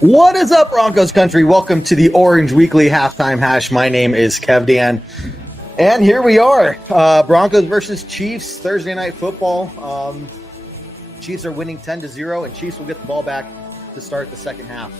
What is up, Broncos country? Welcome to the Orange Weekly Halftime Hash. My name is Kev Dan, and here we are. Broncos versus Chiefs, Thursday Night Football. Chiefs are winning 10-0, and Chiefs will get the ball back to start the second half.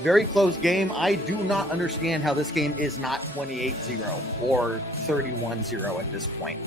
Very close game. I do not understand how this game is not 28-0 or 31-0 at this point.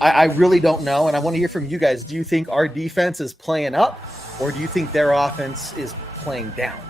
I really don't know, and I want to hear from you guys. Do you think our defense is playing up, or do you think their offense is playing down?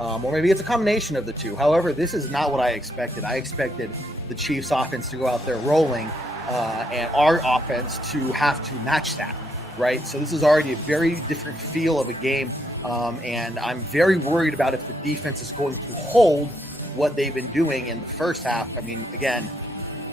Or maybe it's a combination of the two. However, this is not what I expected. I expected the Chiefs offense to go out there rolling and our offense to have to match that, right? So this is already a very different feel of a game, and I'm very worried about if the defense is going to hold what they've been doing in the first half. I mean, again,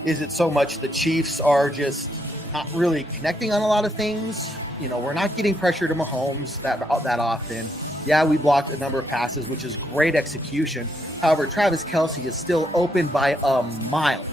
is it so much the Chiefs are just not really connecting on a lot of things? You know, we're not getting pressure to Mahomes that often. Yeah, we blocked a number of passes, which is great execution. However, Travis Kelce is still open by a mile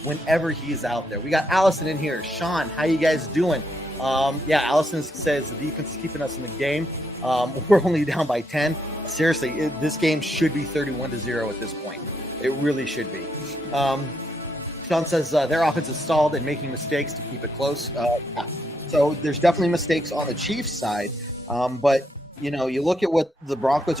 whenever he's out there. We got Allison in here. Sean, how you guys doing? Yeah, Allison says the defense is keeping us in the game. We're only down by 10. Seriously, this game should be 31-0 at this point. It really should be. Sean says their offense is stalled and making mistakes to keep it close. Yeah. So there's definitely mistakes on the Chiefs side. But, you know, you look at what the Broncos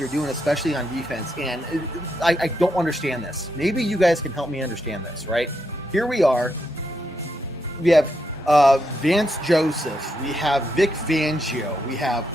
are doing, especially on defense, and I don't understand this. Maybe you guys can help me understand this, right? Here we are. We have Vance Joseph. We have Vic Fangio. We have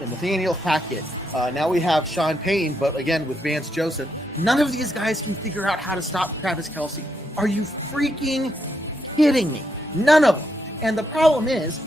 Nathaniel Hackett. Now we have Sean Payne, but again, with Vance Joseph. None of these guys can figure out how to stop Travis Kelce. Are you freaking kidding me? None of them. And the problem is,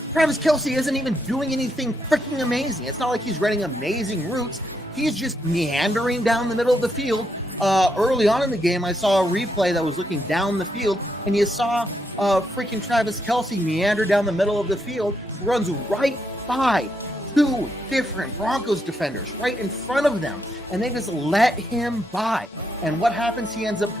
Travis Kelce isn't even doing anything freaking amazing. It's not like he's running amazing routes. He's just meandering down the middle of the field. Early on in the game, I saw a replay that was looking down the field, and you saw freaking Travis Kelce meander down the middle of the field, runs right by two different Broncos defenders right in front of them, and they just let him by. And what happens? He ends up to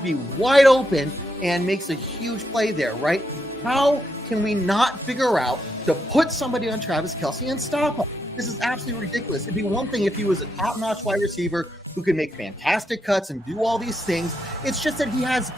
be wide open and makes a huge play there, right? How can we not figure out to put somebody on Travis Kelce and stop him? This is absolutely ridiculous. It'd be one thing if he was a top-notch wide receiver who could make fantastic cuts and do all these things. It's just that he has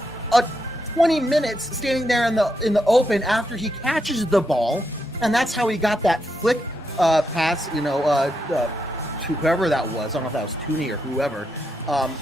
20 minutes standing there in the open after he catches the ball, and that's how he got that flick pass, to whoever that was. I don't know if that was Tooney or whoever,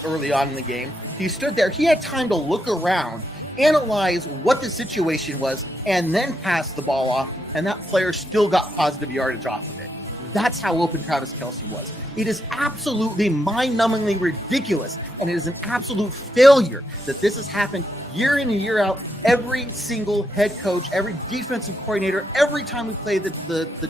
early on in the game. He stood there. He had time to look around, analyze what the situation was, and then pass the ball off, and that player still got positive yardage off of it. That's how open Travis Kelce was. It is absolutely mind-numbingly ridiculous, and it is an absolute failure that this has happened year in and year out. Every single head coach, every defensive coordinator, every time we play the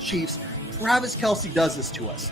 Chiefs, Travis Kelce does this to us.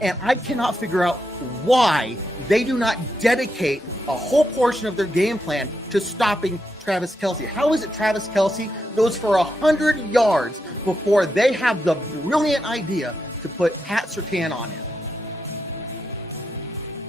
And I cannot figure out why they do not dedicate a whole portion of their game plan to stopping Travis Kelce. How is it Travis Kelce goes for 100 yards before they have the brilliant idea to put Pat Surtain on him?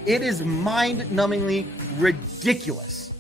It is mind-numbingly ridiculous.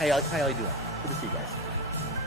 How y'all doing? Good to see you guys.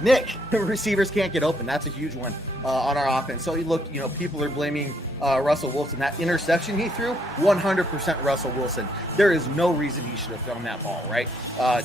Nick, the receivers can't get open. That's a huge one on our offense. So you look, people are blaming Russell Wilson. That interception he threw, 100% Russell Wilson. There is no reason he should have thrown that ball, right,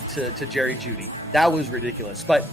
to Jerry Jeudy. That was ridiculous. But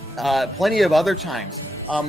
plenty of other times,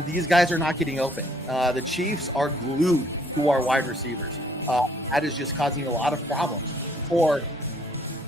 these guys are not getting open. The Chiefs are glued to our wide receivers. That is just causing a lot of problems for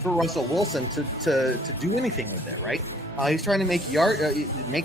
Russell Wilson to do anything with it, right? He's trying to make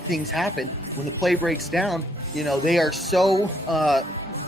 things happen. When the play breaks down, they are so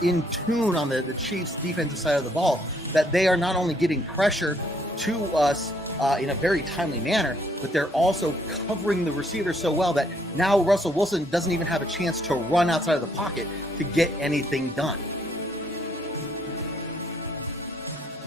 in tune on the Chiefs' defensive side of the ball that they are not only getting pressure to us in a very timely manner, but they're also covering the receiver so well that now Russell Wilson doesn't even have a chance to run outside of the pocket to get anything done.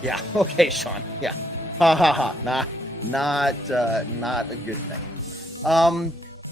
Yeah. Okay, Sean. Yeah. Ha ha ha. Not a good thing.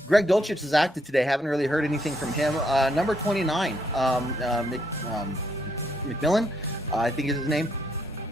Greg Dulcich is active today. Haven't really heard anything from him. Number 29, McMillan, I think is his name.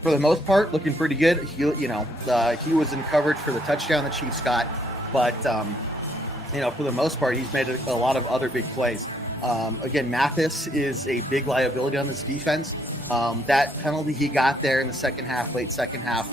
For the most part, looking pretty good. He was in coverage for the touchdown the Chiefs got, but for the most part, he's made a lot of other big plays. Again, Mathis is a big liability on this defense. That penalty he got there in the second half, late second half,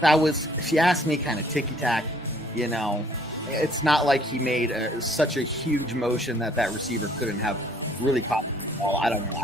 that was, if you ask me, kind of ticky-tack. You know, it's not like he made such a huge motion that receiver couldn't have really caught the ball. I don't know.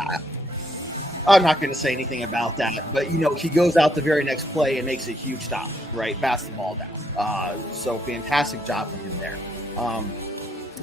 I'm not going to say anything about that, but, you know, he goes out the very next play and makes a huge stop, right? Bats the ball down. So fantastic job from him there.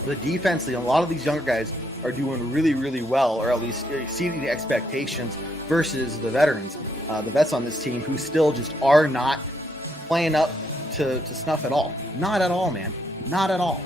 The defense, a lot of these younger guys are doing really, really well, or at least exceeding the expectations versus the veterans, the vets on this team, who still just are not playing up to snuff at all. Not at all, man. Not at all.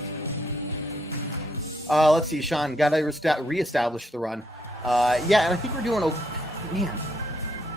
Let's see, Sean, got to reestablish the run. Yeah, and I think we're doing okay. Man,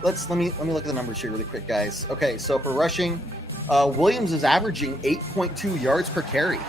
let me look at the numbers here really quick, guys. Okay, so for rushing, Williams is averaging 8.2 yards per carry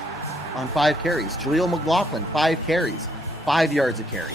on 5 carries. Jaleel McLaughlin, 5 carries, 5 yards a carry.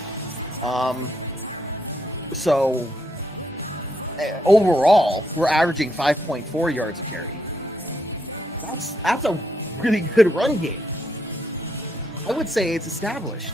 So overall, we're averaging 5.4 yards a carry. That's a really good run game. I would say it's established.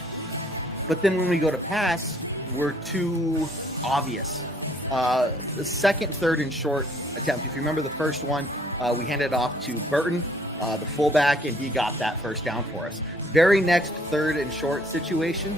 But then when we go to pass, we're too obvious. The second, third, and short attempt, if you remember the first one, we handed it off to Burton, the fullback, and he got that first down for us. Very next third and short situation,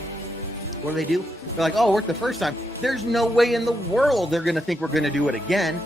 what do? They're like, oh, it worked the first time. There's no way in the world they're going to think we're going to do it again.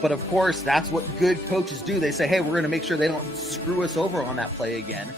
But of course, that's what good coaches do. They say, hey, we're going to make sure they don't screw us over on that play again.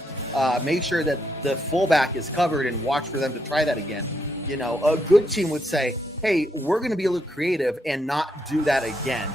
Make sure that the fullback is covered and watch for them to try that again. You know, a good team would say, hey, we're going to be a little creative and not do that again.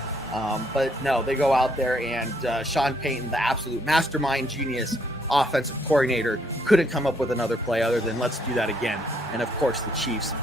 But no, they go out there, and Sean Payton, the absolute mastermind, genius offensive coordinator, couldn't come up with another play other than let's do that again. And of course, the Chiefs,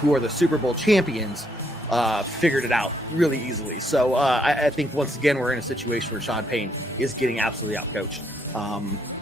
who are the Super Bowl champions, figured it out really easily. So I think once again, we're in a situation where Sean Payton is getting absolutely outcoached.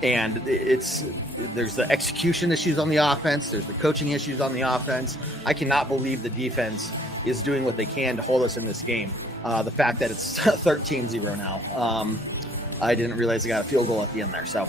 And there's the execution issues on the offense. There's the coaching issues on the offense. I cannot believe the defense is doing what they can to hold us in this game. The fact that it's 13-0 now. I didn't realize they got a field goal at the end there. So,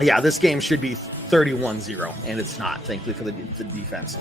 yeah, this game should be 31-0, and it's not, thankfully, for the defense.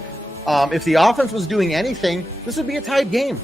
If the offense was doing anything, this would be a tied game.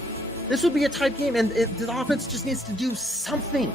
And the offense just needs to do something.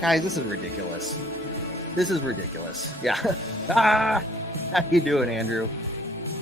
Guys, this is ridiculous. Yeah. How you doing, Andrew?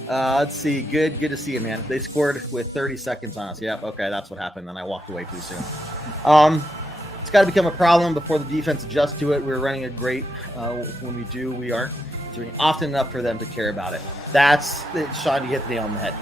Let's see. Good to see you, man. They scored with 30 seconds on us. Yep. Okay, that's what happened. Then I walked away too soon. It's got to become a problem before the defense adjusts to it. We're running a great. When we do, we aren't doing often enough for them to care about it. That's Sean. You hit the nail on the head.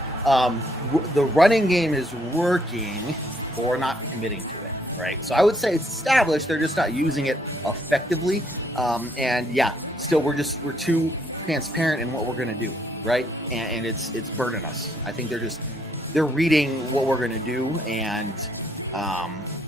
The running game is working, but we're not committing to it. Right. So I would say it's established. They're just not using it effectively. And yeah, still we're too transparent in what we're going to do. Right. And it's burning us. I think they're reading what we're going to do. And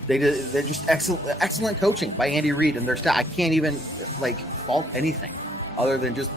they're just excellent coaching by Andy Reid and their staff. I can't even fault anything other than just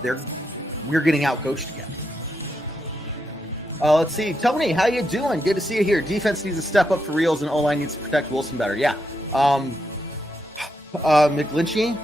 we're getting out coached again. Let's see. Tony, how you doing? Good to see you here. Defense needs to step up for reals, and O-line needs to protect Wilson better. Yeah. McGlinchey,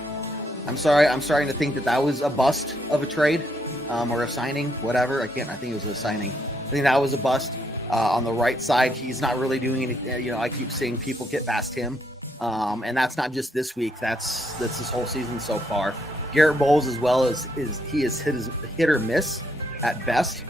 I'm sorry. I'm starting to think that was a bust of a trade or a signing, whatever. I think it was a signing. I think that was a bust. On the right side, he's not really doing anything. You know, I keep seeing people get past him. And that's not just this week. That's this whole season so far. Garrett Bowles, as well, is hit or miss at best.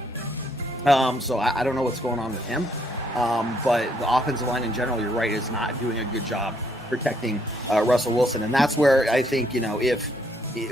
So I don't know what's going on with him. But the offensive line in general, you're right, is not doing a good job protecting Russell Wilson. And that's where I think, you know, if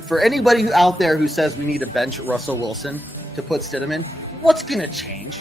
for anybody out there who says we need to bench Russell Wilson to put Stidham in, what's going to change?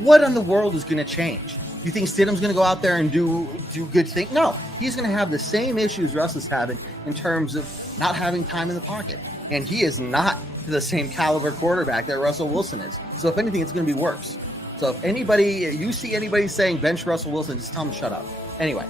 What in the world is going to change? You think Stidham's going to go out there and do good things? No, he's going to have the same issues Russ is having in terms of not having time in the pocket. And he is not the same caliber quarterback that Russell Wilson is. So if anything, it's going to be worse. So if you see anybody saying bench Russell Wilson, just tell them to shut up. Anyway,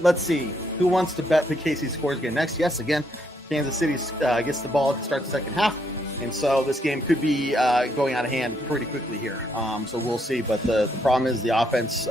let's see. Who wants to bet the KC scores again next? Yes, again, Kansas City gets the ball to start the second half. And so this game could be going out of hand pretty quickly here. So we'll see. But the problem is the offense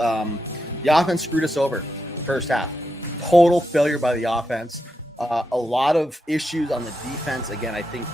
screwed us over the first half. Total failure by the offense. A lot of issues on the defense. Again, I think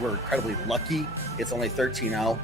we're incredibly lucky. It's only 13-0.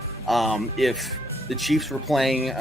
If the Chiefs were playing,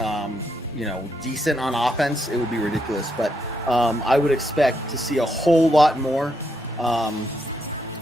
decent on offense, it would be ridiculous. But I would expect to see a whole lot more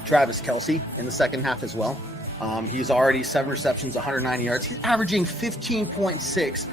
Travis Kelce in the second half as well. He's already 7 receptions, 190 yards. He's averaging 15.6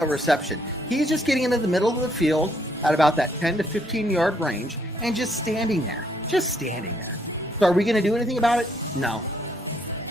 a reception. He's just getting into the middle of the field at about that 10 to 15 yard range and just standing there. So are we going to do anything about it? No.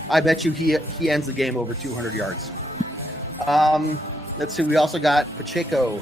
I bet you he ends the game over 200 yards. Let's see. We also got Pacheco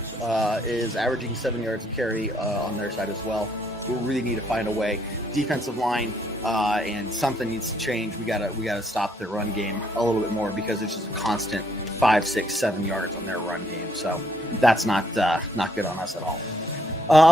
is averaging 7 yards a carry on their side as well. We really need to find a way. Defensive line and something needs to change. We gotta stop the run game a little bit more because it's just a constant 5, 6, 7 yards on their run game. So that's not good on us at all.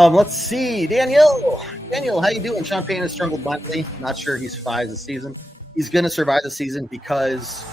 Let's see. Daniel, how you doing? Sean Payton has struggled mightily. Not sure he survives the season. He's going to survive the season because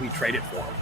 we traded for him.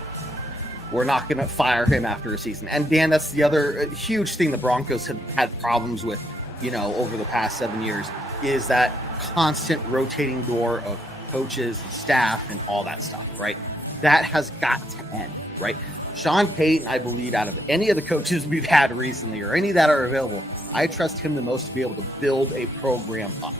We're not going to fire him after a season. And Dan, that's the other huge thing the Broncos have had problems with, over the past 7 years, is that constant rotating door of coaches and staff and all that stuff, right? That has got to end, right? Sean Payton, I believe, out of any of the coaches we've had recently or any that are available, I trust him the most to be able to build a program up.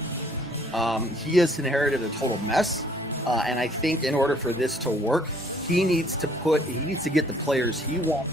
He has inherited a total mess, and I think in order for this to work, he needs to get the players he wants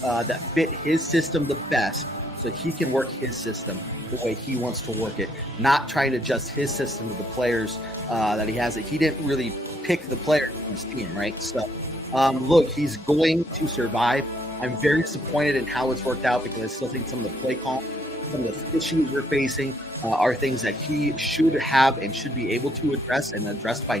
that fit his system the best, so he can work his system the way he wants to work it, not trying to adjust his system to the players that he has. He didn't really pick the players on his team, right? So, look, he's going to survive. I'm very disappointed in how it's worked out because I still think some of the play call, some of the issues we're facing are things that he should have and should be able to address by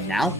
now.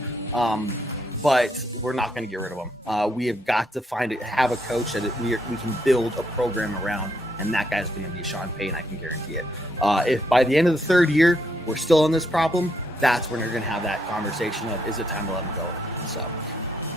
But we're not going to get rid of him. We have got to have a coach that we can build a program around, and that guy's going to be Sean Payton. I can guarantee it. If by the end of the third year we're still in this problem, that's when you're going to have that conversation of, is it time to let him go? So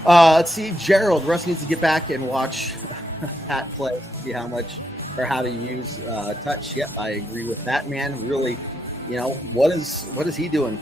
let's see. Gerald, Russ needs to get back and watch Pat play, see how much or how to use touch. Yep, I agree with that, man. Really, what is he doing?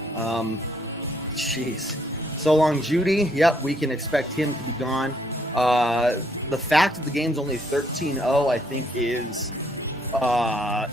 Jeez. So long, Judy. Yep, we can expect him to be gone. The fact that the game's only 13-0, I think, is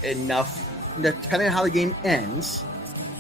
enough, depending on how the game ends.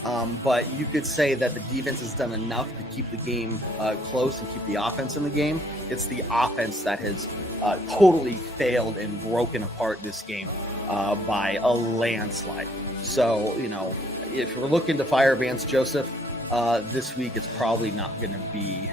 But you could say that the defense has done enough to keep the game close and keep the offense in the game. It's the offense that has totally failed and broken apart this game by a landslide. So, if we're looking to fire Vance Joseph this week, it's probably not going to be.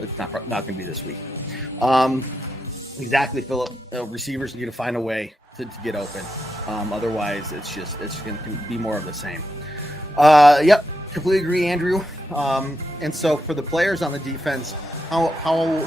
It's not going to be this week. Exactly, Philip. Receivers need to find a way to get open. Otherwise, it's going to be more of the same. Yep, completely agree, Andrew. And so for the players on the defense, how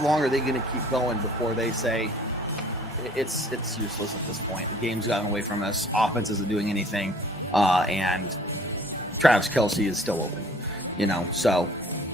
long are they going to keep going before they say it's useless at this point? The game's gotten away from us. Offense isn't doing anything, and Travis Kelce is still open. So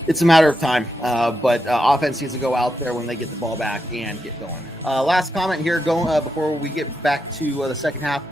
it's a matter of time. But offense needs to go out there when they get the ball back and get going. Last comment here, before we get back to the second half.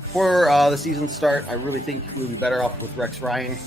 Before the season start, I really think we'll be better off with Rex Ryan.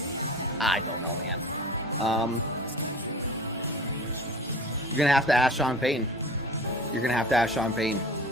I don't know, man. You're going to have to ask Sean Payton.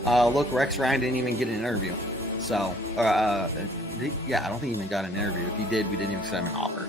Look, Rex Ryan didn't even get an interview. So, I don't think he even got an interview. If he did, we didn't even send him an offer.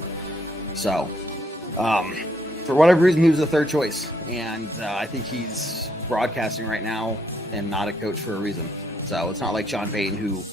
So, for whatever reason, he was the third choice. And I think he's broadcasting right now and not a coach for a reason. So, it's not like Sean Payton, who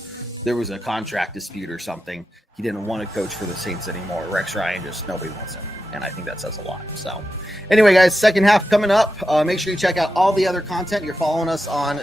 there was a contract dispute or something. He didn't want to coach for the Saints anymore. Rex Ryan, just nobody wants him. And I think that says a lot. So anyway, guys, second half coming up. Make sure you check out all the other content. You're following us on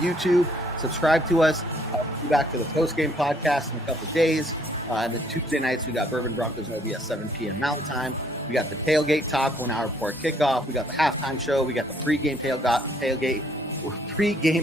YouTube. Subscribe to us. We'll be back to the post-game podcast in a couple of days. And then Tuesday nights, we got Bourbon Broncos and OWBN at 7 p.m. Mountain Time. We got the tailgate talk, 1 hour before kickoff. We got the halftime show. We got the pregame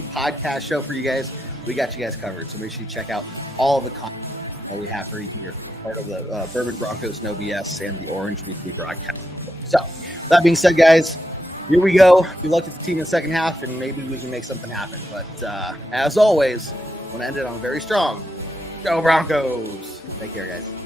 podcast show for you guys. We got you guys covered. So make sure you check out all of the content that we have for you here. Part of the Bourbon Broncos, No BS, and the Orange Weekly broadcast. So, that being said, guys, here we go. Good luck to the team in the second half, and maybe we can make something happen. But as always, I want to end it on very strong. Go Broncos. Take care, guys.